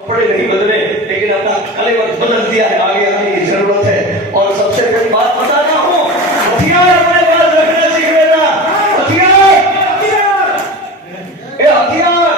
कपड़े नहीं बदले, लेकिन अपना कलेवर बदल दिया है। आगे आने की जरूरत है। और सबसे बड़ी बात बताना हूँ, हथियार अपने पास रखना सीख लेना। हथियार, ये हथियार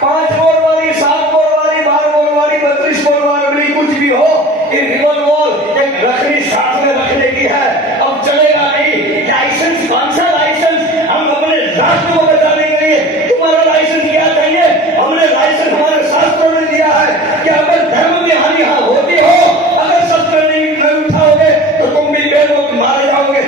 5 बोर वाली, 7 बोर वाली, 12 बोर वाली, 32 बोर वाली, कुछ भी हो, ये रिवॉल्वर एक रखनी साथ में रखने की है। अब चलेगा नहीं। लाइसेंस कौन सा लाइसेंस? हम अपने राष्ट्र को बचाने के लिए तुम्हारा लाइसेंस क्या चाहिए? हमने लाइसेंस हमारे शास्त्रों ने दिया है कि अगर धर्म की हानि होती हो, अगर शस्त्र नहीं उठाओगे तो तुम भी बेरों मारे जाओगे।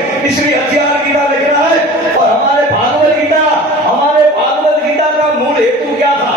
इसलिए हथियार गीता लिख रहा है। और हमारे भागवत गीता का मूल हेतु क्या था?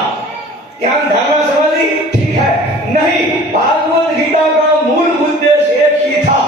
ज्ञान धारणा समाधि, ठीक है? नहीं, भागवत गीता का मूल उद्देश्य एक ही था।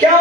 क्या?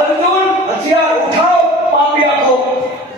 अर्जुन, हथियार उठाओ, पापिया को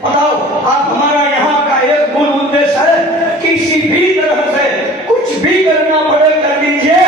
बताओ। आप हमारा यहाँ का एक मूल उद्देश्य है, किसी भी तरह से कुछ भी करना पड़े कर लीजिए,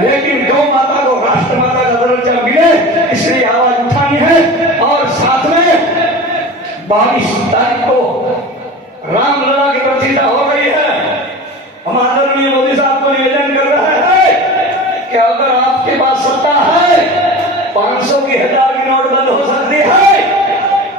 लेकिन गौ माता को राष्ट्र माता का दर्जा मिले, इसलिए आवाज उठानी है। और साथ में 22 तारीख को रामलला की प्रतिष्ठा हो गई है। हम आदरणीय मोदी साहब को निवेदन कर रहे हैं कि अगर आपके पास सत्ता है, 500 की 1000 की नोट बंद हो सकती है,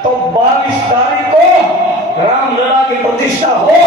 तो 22 तारीख को रामलला की प्रतिष्ठा हो,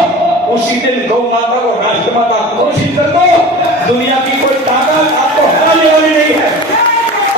उसी दिन गौ माता को राष्ट्र माता घोषित कर दो। दुनिया की कोई ताकत आपको हराने वाली नहीं है।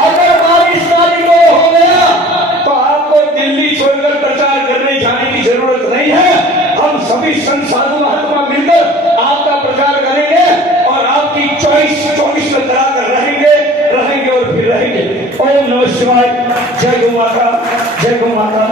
अगर 22 तारीख को हो गया तो आपको दिल्ली छोड़कर प्रचार करने जाने की जरूरत नहीं है। हम सभी संत साधु महात्मा मिलकर आपका प्रचार करेंगे और आपकी चॉइस 24 में कराकर रहेंगे और फिर रहेंगे। ओम नमः शिवाय। जय गौ माता, जय गौ माता,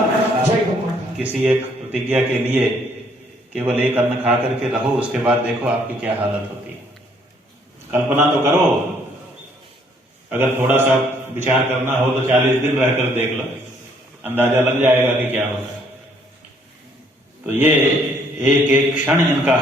जय गौ माता। किसी एक प्रतिज्ञा के लिए केवल एक अन्न खा करके रहो, उसके बाद देखो आपकी क्या हालत होती है। कल्पना तो करो, अगर थोड़ा सा विचार करना हो तो 40 दिन रहकर देख लो, अंदाजा लग जाएगा कि क्या होगा। तो ये एक एक क्षण इनका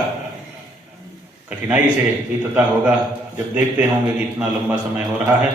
कठिनाई से बीतता होगा जब देखते होंगे कि इतना लंबा समय हो रहा है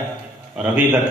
और अभी तक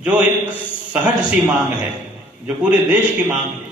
जो एक सहज सी मांग है, जो पूरे देश की मांग है,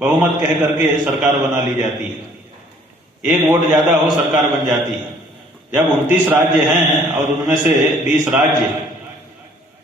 बहुमत कह करके सरकार बना ली जाती है। एक वोट ज्यादा हो सरकार बन जाती है। जब 29 राज्य हैं और उनमें से 20 राज्य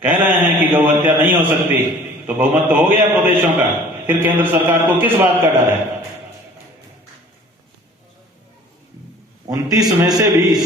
कह रहे हैं कि गौ हत्या नहीं हो सकती, तो बहुमत तो हो गया प्रदेशों का। फिर केंद्र सरकार को किस बात का डर है? 29 में से 20,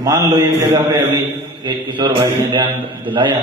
मान लो एक जगह पे अभी एक किशोर भाई ने ध्यान दिलाया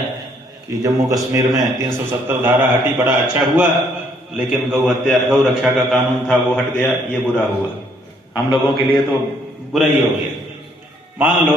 कि जम्मू कश्मीर में 370 धारा हटी, बड़ा अच्छा हुआ, लेकिन गौ रक्षा का कानून था वो हट गया, ये बुरा हुआ। हम लोगों के लिए तो बुरा ही हो गया। मान लो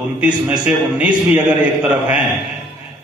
29 में से 19 भी अगर एक तरफ हैं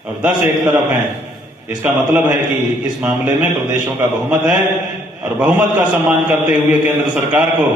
और 10 एक तरफ हैं, इसका मतलब है कि इस मामले में प्रदेशों का बहुमत है और बहुमत का सम्मान करते हुए केंद्र सरकार को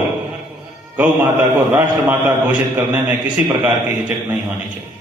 गौ माता को राष्ट्र माता घोषित करने में किसी प्रकार की हिचक नहीं होनी चाहिए।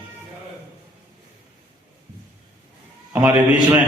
हमारे बीच में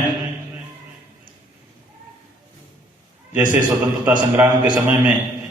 जैसे स्वतंत्रता संग्राम के समय में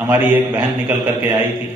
हमारी एक बहन निकल करके आई थी,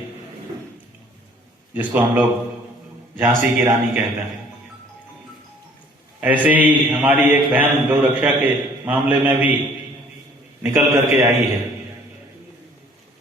जिसको हम लोग झांसी की रानी कहते हैं, ऐसे ही हमारी एक बहन गौ रक्षा के मामले में भी निकल करके आई है।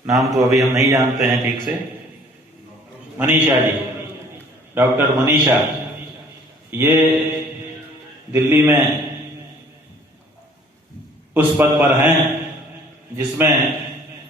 नाम तो अभी हम नहीं जानते हैं ठीक से। मनीषा जी, डॉक्टर मनीषा, ये दिल्ली में उस पद पर हैं जिसमें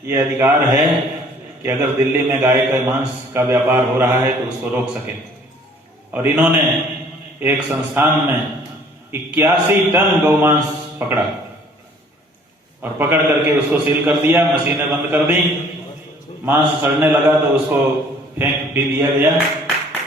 ये अधिकार है कि अगर दिल्ली में गाय के मांस का व्यापार हो रहा है तो उसको रोक सके। और इन्होंने एक संस्थान में 81 टन गौमांस पकड़ा और पकड़ करके उसको सील कर दिया, मशीनें बंद कर दी। मांस सड़ने लगा तो उसको फेंक भी दिया गया।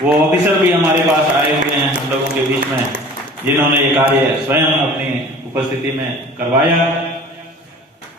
वो ऑफिसर भी हमारे पास आए हुए हैं हम लोगों के बीच में, जिन्होंने ये कार्य स्वयं अपनी उपस्थिति में करवाया।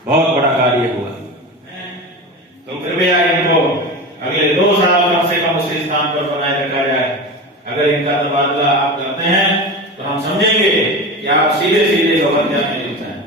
बहुत बड़ा कार्य हुआ। तो कृपया इनको अगले 2 साल कम से कम उसी स्थान पर बनाए रखा जाए। अगर इनका तबादला आप करते हैं तो हम समझेंगे कि आप सीधे सीधे गौ हत्या में लिप्त हैं।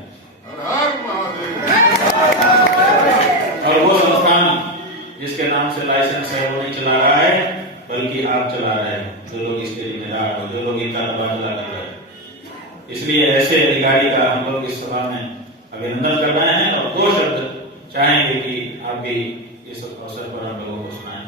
और वो संस्थान जिसके नाम से लाइसेंस है वो नहीं चला रहा है, बल्कि आप चला रहे हैं, जो लोग इसके जिम्मेदार हो, जो लोग इनका तबादला कर रहे हैं। इसलिए ऐसे अधिकारी का हम लोग इस सभा में अभिनंदन कर रहे हैं और 2 शब्द चाहेंगे कि आप भी इस अवसर पर हम लोगों को सुनाएं।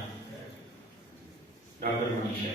डॉक्टर मनीषा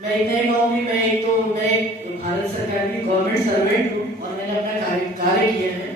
मैं इतना ही कहूँगी, मैं भारत सरकार की गवर्नमेंट सर्वेंट हूँ और मैंने अपना कार्य किया है।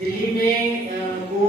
दिल्ली में गो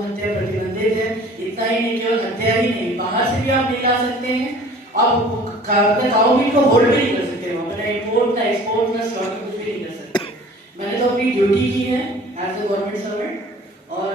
हत्या प्रतिबंधित है। इतना ही नहीं, केवल हत्या ही नहीं, बाहर से भी आप नहीं ला सकते हैं। आप काउ मीट को होल्ड भी नहीं कर सकते, वहाँ इम्पोर्ट ना एक्सपोर्ट ना स्टॉक कुछ भी नहीं कर सकते। मैंने तो अपनी ड्यूटी की है एज ए गवर्नमेंट सर्वेंट और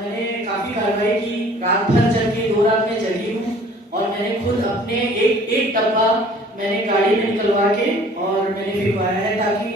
मैंने काफी कार्रवाई की। रात भर चल के 2 रात में जगी हूँ और मैंने खुद अपने एक डब्बा मैंने गाड़ी में निकलवा के और मैंने फिरवाया है ताकि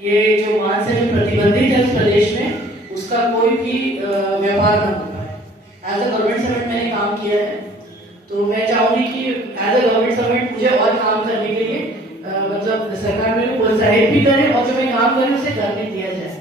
ये जो मांस है जो प्रतिबंधित है उस प्रदेश में उसका कोई भी व्यापार न हो पाए। एज ए गवर्नमेंट सर्वेंट मैंने काम किया है, तो मैं चाहूंगी कि एज ए गवर्नमेंट सर्वेंट मुझे और काम करने के लिए सरकार मेरे को प्रोत्साहित भी करे और जो मैं काम करूँ उसे करने दिया जाए।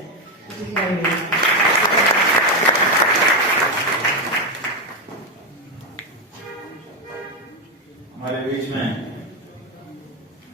हमारे बीच में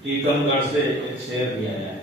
टीकमगढ़ से एक शेर दिया जाए।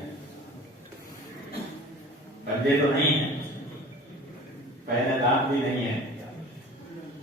पंजे तो नहीं है, पहले दांत भी नहीं है,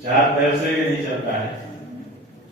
4 पैर से भी नहीं चलता है,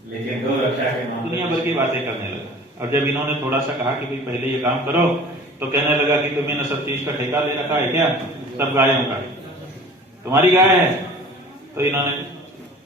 लेकिन गौ रक्षा के मामले दुनिया भर की बातें करने लगा। और जब इन्होंने थोड़ा सा कहा कि भाई पहले ये काम करो, तो कहने लगा कि तुम्हें न सब चीज का ठेका ले रखा है क्या, सब गायों का तुम्हारी गाय है। तो इन्होंने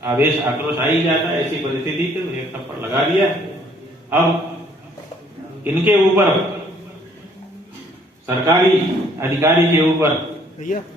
आवेश आक्रोश आ ही जाता है, ऐसी परिस्थिथि थी, एक थप्पड़ लगा दिया। अब इनके ऊपर सरकारी अधिकारी के ऊपर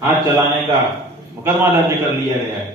हाथ चलाने का मुकदमा दर्ज कर लिया गया है।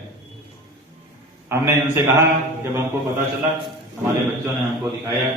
हमने इनसे कहा, जब हमको पता चला, हमारे बच्चों ने हमको दिखाया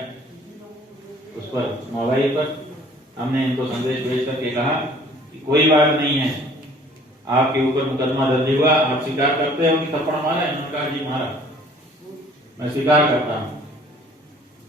उस पर मोबाइल पर, हमने इनको संदेश भेज करके कहा कि कोई बात नहीं है, आपके ऊपर मुकदमा दर्ज हुआ, आप स्वीकार करते हो कि थप्पड़ मारा है? उन्होंने कहा जी मारा, मैं स्वीकार करता हूँ।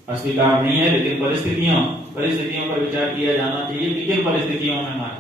अस्वीकार नहीं है, लेकिन परिस्थितियों पर विचार किया जाना चाहिए कि किन परिस्थितियों में मारा।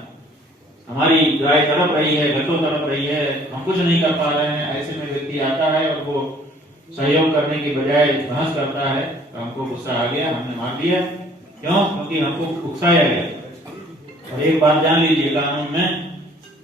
हमारी गाय तड़प रही है, घटों तड़प रही है, हम कुछ नहीं कर पा रहे हैं, ऐसे में व्यक्ति आता है और वो सहयोग करने की बजाय बहस करता है, तो हमको गुस्सा आ गया, हमने मार दिया। क्यों? क्योंकि हमको उकसाया गया। और एक बात जान लीजिए, कानून में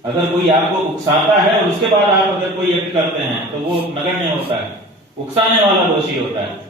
अगर कोई आपको उकसाता है और उसके बाद आप अगर कोई एक्ट करते हैं तो वो नगण्य होता है, उकसाने वाला दोषी होता है।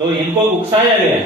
तो इनको उकसाया गया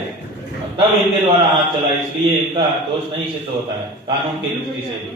तब इनके द्वारा हाथ चला, इसलिए इनका दोष नहीं सिद्ध होता है कानून की दृष्टि से भी।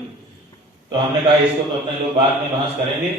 तो हमने कहा इसको तो अपने लोग बाद में बहस करेंगे,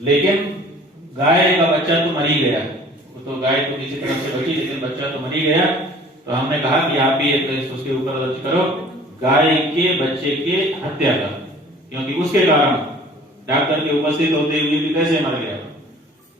लेकिन गाय का बच्चा तो मर ही गया, तो गाय तो किसी तरह से बची, लेकिन बच्चा तो मर ही गया। तो हमने कहा कि आप ही एक उसके ऊपर दर्ज करो, गाय के बच्चे के हत्या का, क्योंकि उसके कारण डॉक्टर के उपस्थित होते हुए भी कैसे मर गया,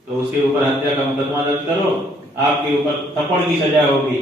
तो उसके ऊपर हत्या का मुकदमा दर्ज करो, आपके ऊपर थप्पड़ की सजा होगी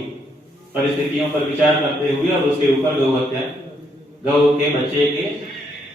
परिस्थितियों पर विचार करते हुए, और उसके ऊपर गौ के बच्चे के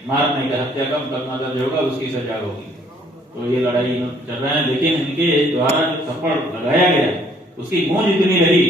मारने का हत्या का मुकदमा दर्ज होगा, उसकी सजा होगी। तो ये लड़ाई चल रहे हैं, लेकिन इनके द्वारा जो थप्पड़ लगाया गया उसकी गूंज इतनी रही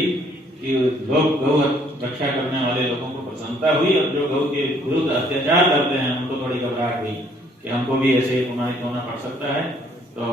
कि लोग गौ रक्षा करने वाले लोगों को प्रसन्नता हुई, और जो गौ के विरुद्ध अत्याचार करते हैं उनको थोड़ी घबराहट हुई कि हमको भी ऐसे प्रमाणित होना पड़ सकता है। तो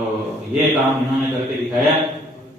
ये काम इन्होंने करके दिखाया।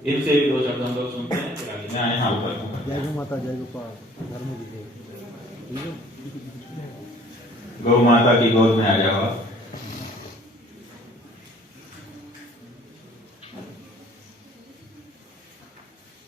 इनसे भी 2 शब्द हम लोग सुनते हैं, फिर आगे मैं आए हाल पर। जय गौ माता, जय गोपाल, धर्म की जय। गौ माता की गोद में आ जाओ।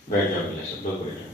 बैठ जाओ, भैया सब लोग बैठ जाओ।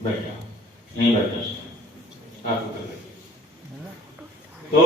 बैठ जाओ, नहीं बैठ जाओ, आप उतर गए। तो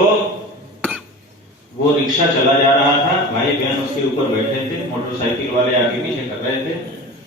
वो रिक्शा चला जा रहा था, भाई बहन उसके ऊपर बैठे थे, मोटरसाइकिल वाले आगे पीछे कर रहे थे।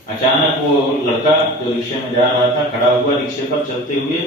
अचानक वो लड़का जो रिक्शे में जा रहा था खड़ा हुआ रिक्शे पर चलते हुए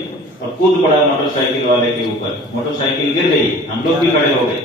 और कूद पड़ा मोटरसाइकिल वाले के ऊपर। मोटरसाइकिल गिर गई, हम लोग भी खड़े हो गए।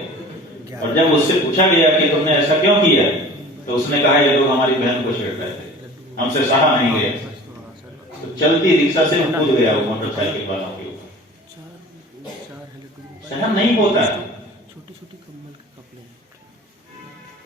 और जब उससे पूछा गया कि तुमने ऐसा क्यों किया, तो उसने कहा ये लोग हमारी बहन को छेड़ रहे थे, हमसे सहा नहीं गया। तो चलती रिक्शा से कूद गया वो मोटरसाइकिल वालों के ऊपर। सहन नहीं होता, छोटी छोटी कम्बल के कपड़े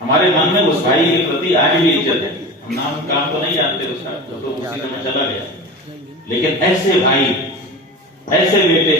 हमारे मन में उस भाई के प्रति आज भी इज्जत है। हम नाम काम तो नहीं जानते उसका, तो उसी समय चला गया, लेकिन ऐसे भाई, ऐसे बेटे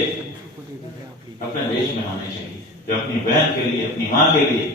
अपने देश में होने चाहिए, जो अपनी बहन के लिए, अपनी माँ के लिए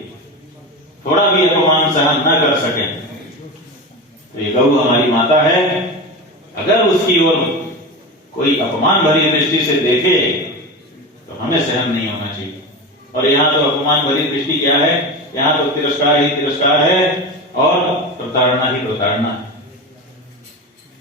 थोड़ा भी अपमान सहन न कर सके। तो ये गौ हमारी माता है, अगर उसकी ओर कोई अपमान भरी दृष्टि से देखे तो हमें सहन नहीं होना चाहिए। और यहाँ तो अपमान भरी दृष्टि क्या है, यहाँ तो तिरस्कार ही तिरस्कार है और प्रताड़ना ही प्रताड़ना है।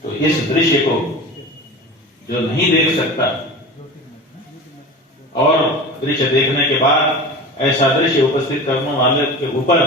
तो इस दृश्य को जो नहीं देख सकता और दृश्य देखने के बाद ऐसा दृश्य उपस्थित करने वाले के ऊपर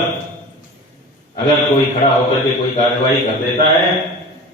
अगर कोई खड़ा होकर के कोई कार्रवाई कर देता है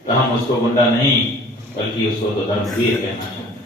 तो हम उसको गुंडा नहीं बल्कि उसको तो धर्मवीर कहना चाहते हैं।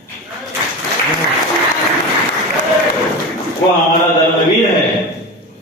वो हमारा धर्मवीर है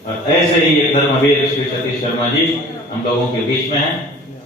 और ऐसे ही एक धर्मवीर श्री सतीश शर्मा जी हम लोगों के बीच में हैं।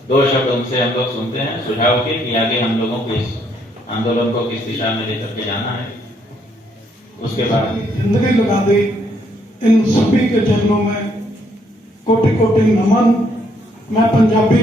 दो शब्द उनसे हम लोग सुनते हैं सुझाव के कि आगे हम लोगों को इस आंदोलन को किस दिशा में लेकर के जाना है। उसके बाद जिंदगी लगा दी इन सभी के चरणों में कोटि कोटि नमन। मैं पंजाबी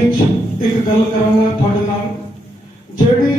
एक गल करांगा थोड़े नाल। जेड़ी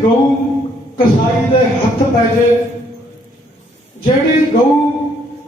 गऊ कसाई दे हथ पै जाए, जेड़ी गऊ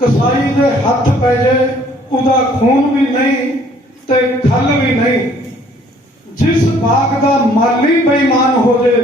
कसाई दे हथ पै जाए उदा खून भी नहीं ते खल भी नहीं। जिस बाग दा माली बेईमान हो जाए,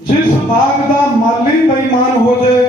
जिस बाग दा माली बेईमान हो जाए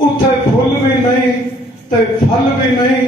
उथे फुल भी नहीं ते फल भी नहीं।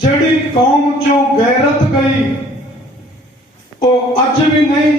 जेड़ी कौम चों गैरत गई वो अज भी नहीं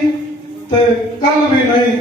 ते कल भी नहीं।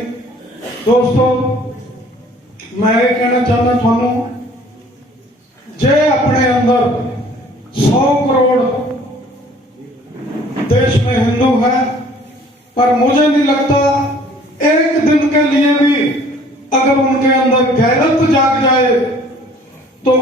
दोस्तों मैं ये कहना चाहना थानू, जे अपने अंदर 100 करोड़ देश में हिंदू है, पर मुझे नहीं लगता एक दिन के लिए भी अगर उनके अंदर गैरत जाग जाए तो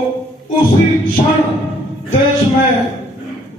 उसी क्षण देश में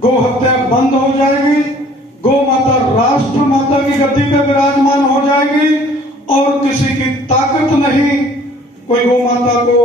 गौ हत्या बंद हो जाएगी, गौ माता राष्ट्र माता की गद्दी पे विराजमान हो जाएगी और किसी की ताकत नहीं कोई गौ माता को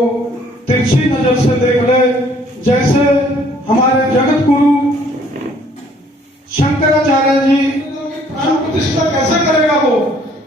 तिरछी नजर से देख ले। जैसे हमारे जगत गुरु शंकराचार्य जी प्राण प्रतिष्ठा कैसे करेगा वो,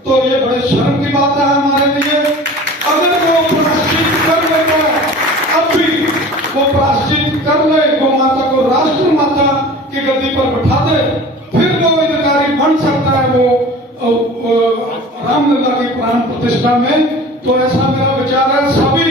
तो ये बड़े शर्म की बात है हमारे लिए। अगर वो प्रायश्चित कर लेगा, अब भी वो प्रायश्चित कर ले, गौ माता को राष्ट्र माता की गद्दी पर बैठा दे, फिर वो अधिकारी बन सकता है वो रामलला की प्राण प्रतिष्ठा में। तो ऐसा मेरा विचार है, सभी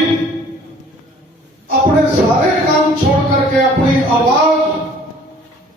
अपने सारे काम छोड़ करके अपनी आवाज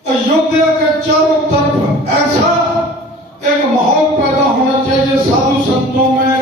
अयोध्या के चारों तरफ ऐसा एक माहौल पैदा होना चाहिए, साधु संतों में,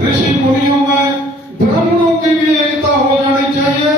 ऋषि मुनियों में, ब्राह्मणों की भी एकता हो जानी चाहिए।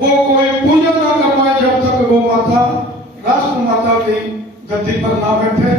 वो कोई पूजा ना करवाए जब तक वो माता राष्ट्र माता की गद्दी पर ना बैठे।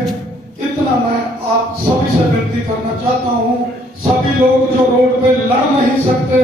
इतना मैं आप सभी से विनती करना चाहता हूँ। सभी लोग जो रोड पे लड़ नहीं सकते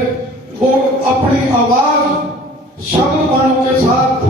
वो अपनी आवाज शब्द बाणों के साथ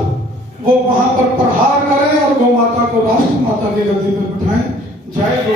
वो वहां पर प्रहार करें और गौ माता को राष्ट्र माता की गद्दी पर बिठाएं। जय गौ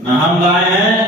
न हम लाए हैं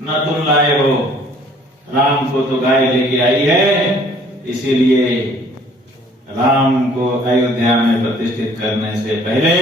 न तुम लाए हो, राम को तो गाय लेके आई है। इसीलिए राम को अयोध्या में प्रतिष्ठित करने से पहले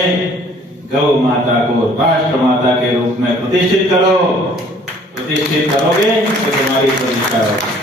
गौ माता को राष्ट्र माता के रूप में प्रतिष्ठित करो। प्रतिष्ठित करोगे तो तुम्हारी प्रतिष्ठा होगी।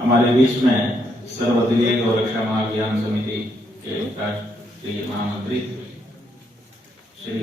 हमारे बीच में सर्वदलीय गौ रक्षा महाअभियान समिति के राष्ट्रीय महामंत्री श्री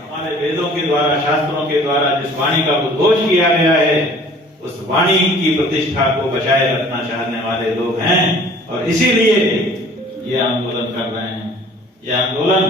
हमारे वेदों के द्वारा, शास्त्रों के द्वारा जिस वाणी का उद्घोष किया गया है उस वाणी की प्रतिष्ठा को बचाए रखना चाहने वाले लोग हैं और इसीलिए ये आंदोलन कर रहे हैं। यह आंदोलन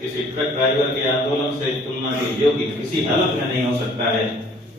किसी ट्रक ड्राइवर के आंदोलन से तुलना के योग्य किसी हालत में नहीं हो सकता है।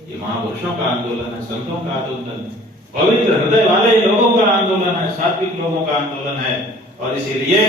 ये महापुरुषों का आंदोलन है, संतों का आंदोलन है, पवित्र हृदय वाले लोगों का आंदोलन है, सात्विक लोगों का आंदोलन है और इसीलिए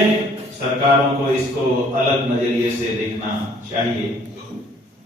सरकारों को इसको अलग नजरिए से देखना चाहिए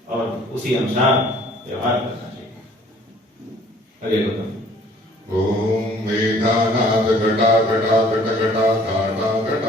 और उसी अनुसार व्यवहार करना चाहिए। हरे कृष्ण। ओम वेदानाद घटा घटा घट घटा घाटा घट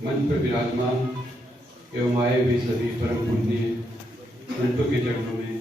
मंच पर विराजमान एवं आए हुए सभी परम पूजनीय संतों के चरणों में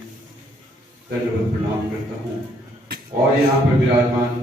दंडवत प्रणाम करता हूँ और यहाँ पर विराजमान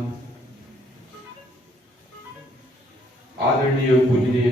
आदरणीय एवं पूजनीय,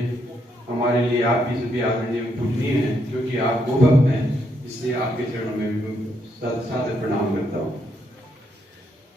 हमारे लिए आप भी सभी आदरणीय एवं पूजनीय हैं, क्योंकि आप गो भक्त हैं, इसलिए आपके चरणों में भी सादर प्रणाम करता हूँ।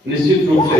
निश्चित रूप से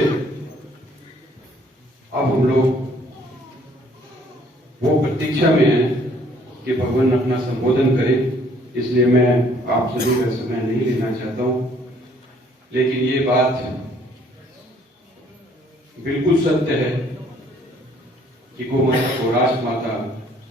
अब हम लोग वो प्रतीक्षा में हैं कि भगवान अपना संबोधन करे, इसलिए मैं आप सभी का समय नहीं लेना चाहता हूँ, लेकिन ये बात बिल्कुल सत्य है कि गौ माता को राष्ट्रमाता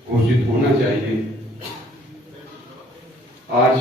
घोषित होना चाहिए। आज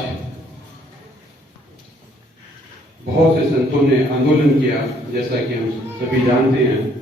बहुत से संतों ने आंदोलन किया, जैसा कि हम सभी जानते हैं,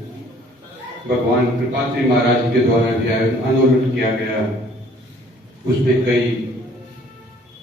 भगवान कृपात्री महाराज के द्वारा भी आंदोलन किया गया, उसमें कई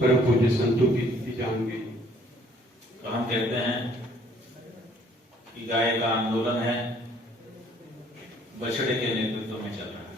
परम पूज्य संतों की जान गई। तो हम कहते हैं कि गाय का आंदोलन है, बछड़े के नेतृत्व में चल रहा है।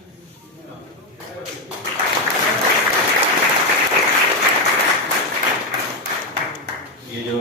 ये जो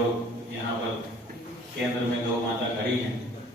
यहाँ पर केंद्र में गौ माता खड़ी है,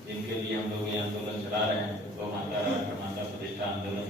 जिनके लिए हम लोग ये आंदोलन चला रहे हैं, गौ माता राष्ट्र माता प्रतिष्ठा आंदोलन।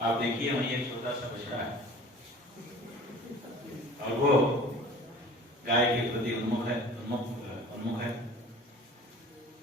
आप देखिए वहीं एक छोटा सा बछड़ा है और वो गाय के प्रति उन्मुख है।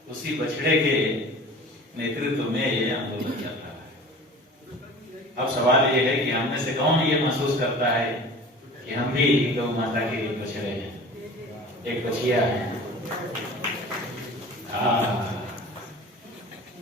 उसी बछड़े के नेतृत्व में ये आंदोलन चल रहा है। अब सवाल ये है कि हम में से कौन ये महसूस करता है कि हम भी गौ माता के बछड़े हैं, एक बछिया है।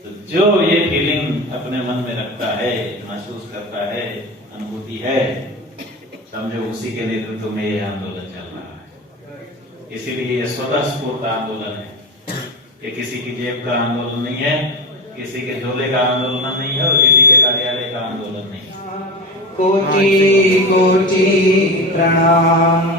तो जो ये फीलिंग अपने मन में रखता है, महसूस करता है, अनुभूति है, समझो उसी के नेतृत्व में ये आंदोलन चल रहा है। इसीलिए ये स्वतः स्फूर्त आंदोलन है, ये किसी की जेब का आंदोलन नहीं है, किसी के झोले का आंदोलन नहीं है और किसी के कार्यालय का आंदोलन नहीं है। कोटि कोटि प्रणाम।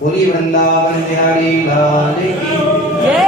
बोली वृंदावन बिहारी लाल की जय,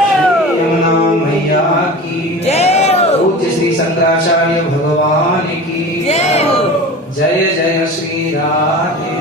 यमुना मैया की जय, पूज्य श्री शंकराचार्य भगवान की जय, जय जय श्री राधे।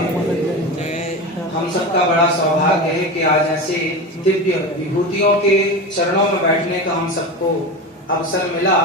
हम सबका बड़ा सौभाग्य है कि आज ऐसे दिव्य विभूतियों के चरणों में बैठने का हम सबको अवसर मिला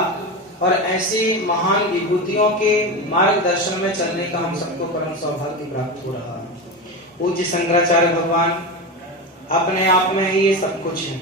और ऐसे महान विभूतियों के मार्गदर्शन में चलने का हम सबको परम सौभाग्य प्राप्त हो रहा है। पूज्य शंकराचार्य भगवान अपने आप में ही ये सब कुछ है,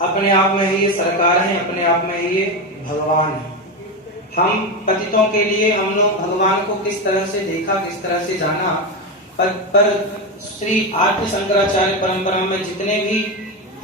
अपने आप में ही ये सरकार है, अपने आप में ही ये भगवान है। हम पतितों के लिए हम लोग भगवान को किस तरह से देखा, किस तरह से जाना, पर श्री आद्य शंकराचार्य परंपरा में जितने भी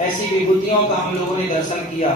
ऐसी विभूतियों का हम लोगों ने दर्शन किया,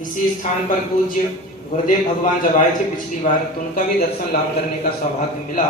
इसी स्थान पर पूज्य गुरुदेव भगवान जब आए थे पिछली बार, तो उनका भी दर्शन लाभ करने का सौभाग्य मिला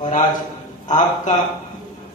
और आज आपका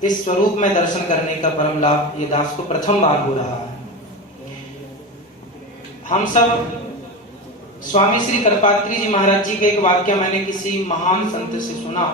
इस स्वरूप में दर्शन करने का परम लाभ ये दास को प्रथम बार हो रहा है। हम सब स्वामी श्री कृपात्री जी महाराज जी के एक वाक्य मैंने किसी महान संत से सुना,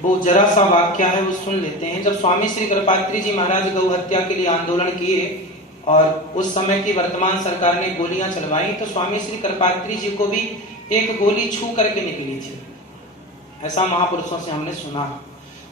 वो जरा सा वाक्य है, वो सुन लेते हैं। जब स्वामी श्री कृपात्री जी महाराज गौ हत्या के लिए आंदोलन किए और उस समय की वर्तमान सरकार ने गोलियां चलवाई, तो स्वामी श्री कृपात्री जी को भी एक गोली छू करके निकली थी, ऐसा महापुरुषों से हमने सुना।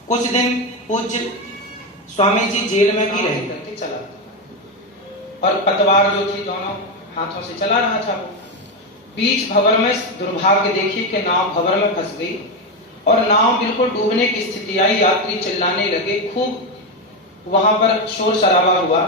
कुछ दिन पूज्य स्वामी जी जेल में भी रह करके चला और पतवार जो थी दोनों हाथों से चला रहा था। वो बीच भंवर में दुर्भाग्य देखी कि नाव भंवर में फंस गई और नाव बिल्कुल डूबने की स्थिति आई। यात्री चिल्लाने लगे, खूब वहां पर शोर शराबा हुआ।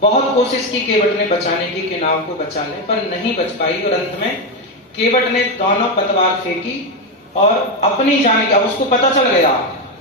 बहुत कोशिश की केवट ने बचाने की कि नाव को बचा ले, पर नहीं बच पाई और अंत में केवट ने दोनों पतवार फेंकी और अपनी जान की, अब उसको पता चल गया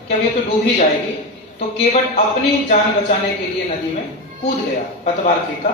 कि अब ये तो डूब ही जाएगी, तो केवट अपनी जान बचाने के लिए नदी में कूद गया, पतवार फेंका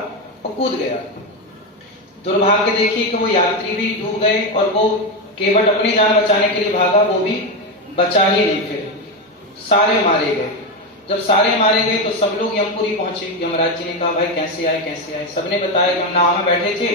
और कूद गया। दुर्भाग्य देखिए कि वो यात्री भी डूब गए और वो केवट अपनी जान बचाने के लिए भागा, वो भी बचा ही नहीं, फिर सारे मारे गए। जब सारे मारे गए तो सब लोग यमपुरी पहुंचे। यमराज जी ने कहा, भाई कैसे आए कैसे आए? सबने बताया कि हम नाव में बैठे थे,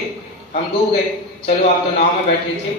हम डूब गए। चलो आप तो नाव में बैठे थे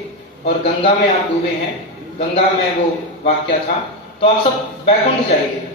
और गंगा में आप डूबे हैं, गंगा में वो वाक्य था, तो आप सब बैकुंठ जाइए,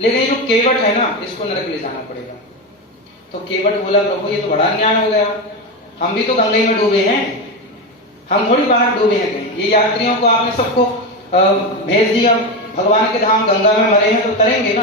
लेकिन जो केवट है ना, इसको नरक ले जाना पड़ेगा। तो केवट बोला, प्रभु ये तो बड़ा अन्याय हो गया, हम भी तो गंगा में डूबे हैं, हम थोड़ी बाहर डूबे हैं कहीं। ये यात्रियों को आपने सबको भेज दिया, भगवान के धाम गंगा में मरे हैं तो तरेंगे ना,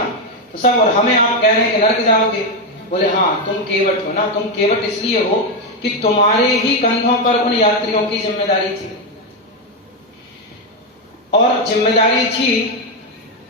तो सब, और हमें आप कह रहे हैं कि नरक जाओगे। बोले हाँ, तुम केवट हो ना, तुम केवट इसलिए हो कि तुम्हारे ही कंधों पर उन यात्रियों की जिम्मेदारी थी, और जिम्मेदारी थी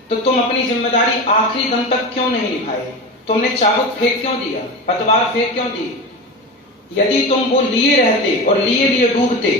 तो तुम अपनी जिम्मेदारी आखिरी दम तक क्यों नहीं निभाए? तुमने चाबुक फेंक क्यों दिया, पतवार फेंक क्यों दी? यदि तुम वो लिए रहते और लिए लिए डूबते,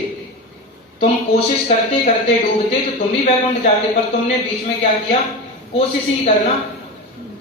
तुम कोशिश करते करते डूबते, तो तुम भी वैकुंठ जाते, पर तुमने बीच में क्या किया? कोशिश ही करना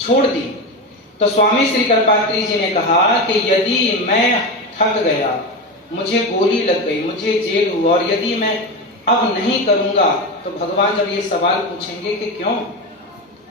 छोड़ दी। तो स्वामी श्री करपात्री जी ने कहा कि यदि मैं थक गया, मुझे गोली लग गई, मुझे जेल हुआ, और यदि मैं अब नहीं करूंगा, तो भगवान जब ये सवाल पूछेंगे कि क्यों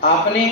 आपने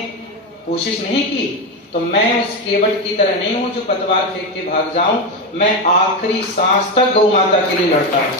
कोशिश नहीं की, तो मैं उस केवट की तरह नहीं हूं जो पतवार फेंक के भाग जाऊं। मैं आखिरी सांस तक गौ माता के लिए लड़ता हूं।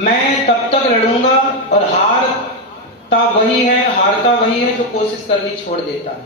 मैं तब तक लड़ूंगा, और हारता वही है जो कोशिश करनी छोड़ देता है।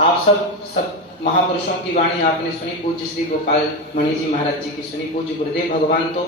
आप सब महापुरुषों की वाणी आपने सुनी, पूज्य श्री गोपाल मणि जी महाराज जी की सुनी, पूज्य गुरुदेव भगवान तो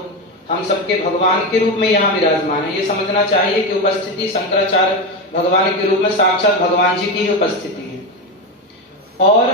हम सबके भगवान के रूप में यहाँ विराजमान है। ये समझना चाहिए कि उपस्थिति शंकराचार्य भगवान के रूप में साक्षात भगवान जी की ही उपस्थिति है। और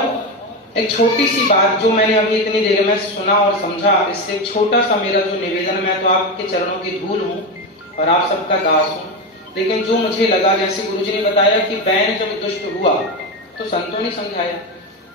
एक छोटी सी बात जो मैंने अभी इतनी देर में सुना और समझा, इससे छोटा सा मेरा जो निवेदन, मैं तो आपके चरणों की धूल हूँ और आप सबका दास हूँ, लेकिन जो मुझे लगा, जैसे गुरुजी ने बताया कि बैन जब दुष्ट हुआ तो संतों ने समझाया,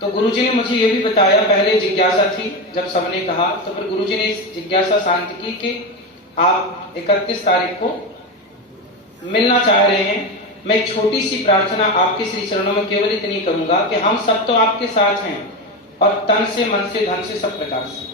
तो गुरुजी ने मुझे ये भी बताया, पहले जिज्ञासा थी जब सबने कहा, तो फिर गुरुजी ने इस जिज्ञासा शांत की कि आप 31 तारीख को मिलना चाह रहे हैं। मैं एक छोटी सी प्रार्थना आपके श्री चरणों में केवल इतनी करूंगा कि हम सब तो आपके साथ हैं, और तन से, मन से, धन से, सब प्रकार से,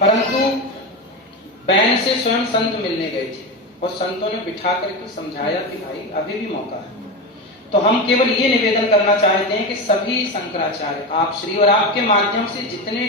परंतु बैन से स्वयं संत मिलने गए थे और संतों ने बिठा करके समझाया कि भाई अभी भी मौका है। तो हम केवल ये निवेदन करना चाहते हैं कि सभी शंकराचार्य, आप श्री और आपके माध्यम से जितने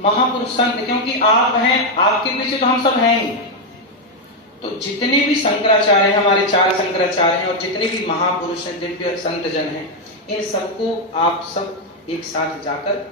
महापुरुष संत, क्योंकि आप हैं, आपके पीछे तो हम सब हैं ही, तो जितने भी शंकराचार्य हैं, हमारे 4 शंकराचार्य हैं, और जितने भी महापुरुष हैं, दिव्य संत जन हैं, इन सबको आप सब एक साथ जाकर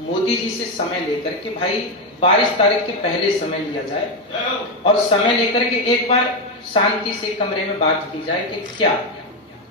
मोदी जी से समय लेकर के, भाई 22 तारीख के पहले समय लिया जाए, और समय लेकर के एक बार शांति से कमरे में बात की जाए कि क्या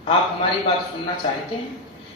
आप हमारी बात सुनना चाहते हैं।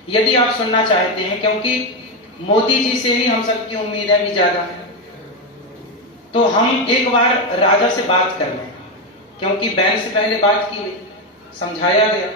यदि आप सुनना चाहते हैं, क्योंकि मोदी जी से ही हम सबकी उम्मीदें भी ज्यादा हैं, तो हम एक बार राजा से बात कर लें, क्योंकि बैन से पहले बात की गई, समझाया गया।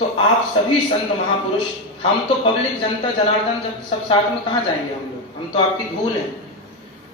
तो आप सभी संत महापुरुष, हम तो पब्लिक जनता जनार्दन, जब सब साथ में कहाँ जाएंगे हम लोग, हम तो आपकी धूल हैं।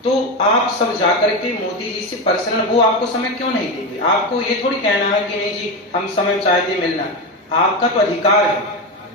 तो आप सब जाकर के मोदी जी से पर्सनल, वो आपको समय क्यों नहीं देंगे? आपको ये थोड़ी कहना है कि नहीं जी हम समय चाहते मिलना, आपका तो अधिकार है।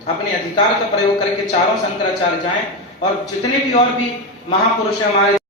अपने अधिकार का प्रयोग करके चारों शंकराचार्य जाएं, और जितने भी और भी महापुरुष हमारे